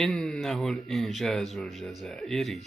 إنه الإنجاز الجزائري،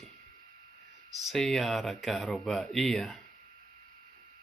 سيارة كهربائية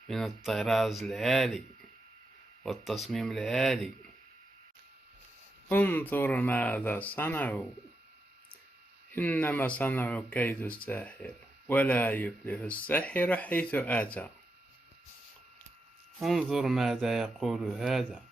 من الطراز العالي والتصميم العالي. انظر ماذا صنعوا، إنما صنعوا كيد الساحر، ولا يفلح الساحر حيث أتى. انظر ماذا يقول هذا.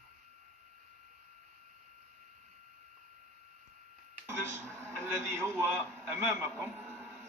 الذي هو أمامكم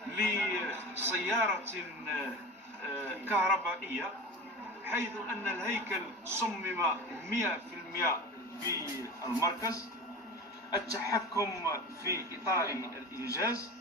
لسيارة كهربائية، حيث أن الهيكل صمم 100% بالمركز. التحكم في إطار الإنجاز.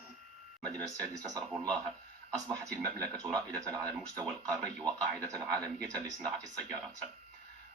محمد السادس نصره الله، أصبحت المملكة رائدة على المستوى القاري وقاعدة عالمية لصناعة السيارات.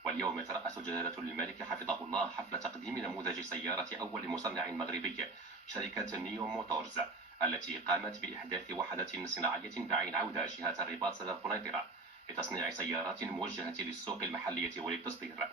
واليوم يترأس جلالة الملك حفظه الله حفل تقديم نموذج سيارة أول مصنع مغربي، شركة نيو موتورز، التي قامت بإحداث وحدة صناعية بعين عودة جهة الرباط سد القنيطرة لتصنيع سيارات موجهة للسوق المحلية وللتصدير.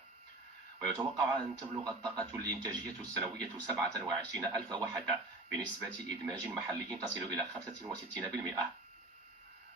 ويتوقع أن تبلغ الطاقة الإنتاجية السنوية 27,000 وحدة بنسبة إدماج محلي تصل إلى 65%.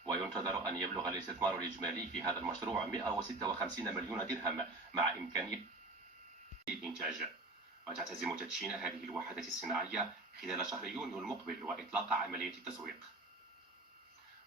وينتظر أن يبلغ الاستثمار الإجمالي في هذا المشروع 156 مليون درهم مع إمكانية الإنتاج. وتعتزم تدشين هذه الوحدة الصناعية خلال شهر يونيو المقبل وإطلاق عملية التسويق.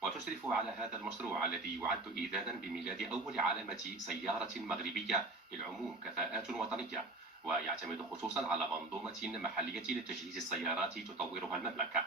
وتشرف على هذا المشروع الذي يعد إيذانا بميلاد أول علامة سيارة مغربية للعموم كفاءات وطنية، ويعتمد خصوصا على منظومة محلية لتجهيز السيارات تطورها المملكة.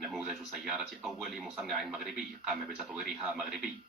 نموذج سيارة أول مصنع مغربي قام بتطويرها مغربي،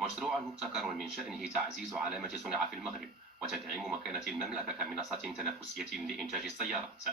مشروع مبتكر من شأنه تعزيز علامة صنع في المغرب وتدعيم مكانة المملكة كمنصة تنافسية لإنتاج السيارات.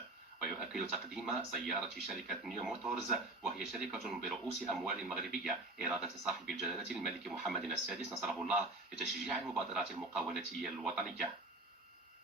ويؤكد تقديم سيارة شركة نيو موتورز، وهي شركة برؤوس أموال مغربية، إرادة صاحب الجلالة الملك محمد السادس نصره الله لتشجيع المبادرات المقاولاتية الوطنية.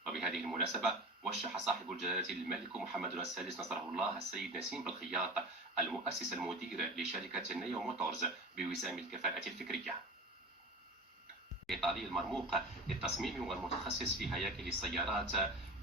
وبهذه المناسبة وشح صاحب الجلالة الملك محمد السادس نصره الله السيد نسيم بالخياط، المؤسس المدير لشركة نيو موتورز، بوسام الكفاءة الفكرية الإيطالي المرموق للتصميم والمتخصص في هياكل السيارات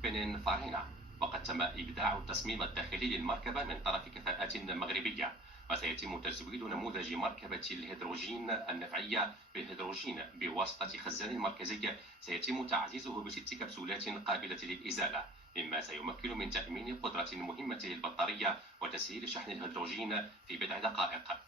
بينينفارينا. وقد تم إبداع التصميم الداخلي للمركبة من طرف كفاءات مغربية، وسيتم تزويد نموذج مركبة الهيدروجين النفعية بالهيدروجين بواسطة خزان مركزي سيتم تعزيزه ب6 كبسولات قابلة للإزالة، مما سيمكن من تأمين قدرة مهمة للبطارية وتسهيل شحن الهيدروجين في بضع دقائق.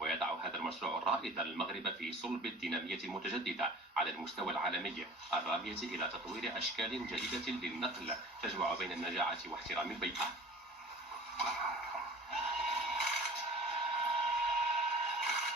ويضع هذا المشروع الرائد المغرب في صلب الدينامية المتجددة على المستوى العالمي، الرامية إلى تطوير أشكال جديدة للنقل تجمع بين النجاعة واحترام البيئة.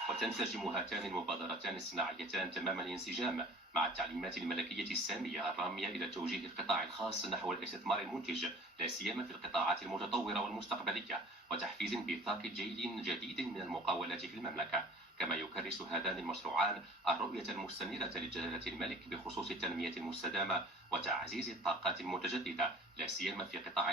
وتنسجم هاتان المبادرتان الصناعيتان تمام الانسجام مع التعليمات الملكية السامية الرامية إلى توجيه القطاع الخاص نحو الاستثمار المنتج، لا سيما في القطاعات المتطورة والمستقبلية، وتحفيز بيثاق جيل جديد من المقاولات في المملكة. كما يكرس هذان المشروعان الرؤية المستنيرة لجلالة الملك بخصوص التنمية المستدامة وتعزيز الطاقات المتجددة، لا سيما في قطاع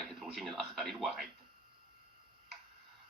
الهيدروجين الأخضر الواعد.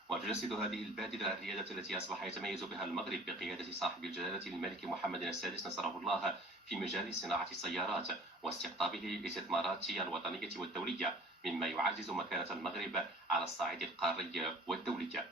وتجسد هذه البادرة الريادة التي أصبح يتميز بها المغرب بقيادة صاحب الجلالة الملك محمد السادس نصره الله في مجال صناعة السيارات واستقطابه للاستثمارات الوطنية والدولية، مما يعزز مكانة المغرب على الصعيد القاري والدولي.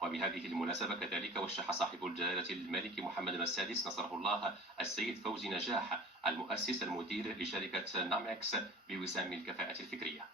وبهذه المناسبة كذلك وشح صاحب الجلالة الملك محمد السادس نصره الله السيد فوزي نجاح، المؤسس المدير لشركة نامكس، بوسام الكفاءة الفكرية.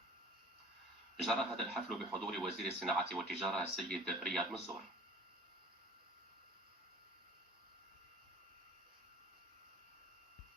جرى هذا الحفل بحضور وزير الصناعة والتجارة السيد رياض منصور.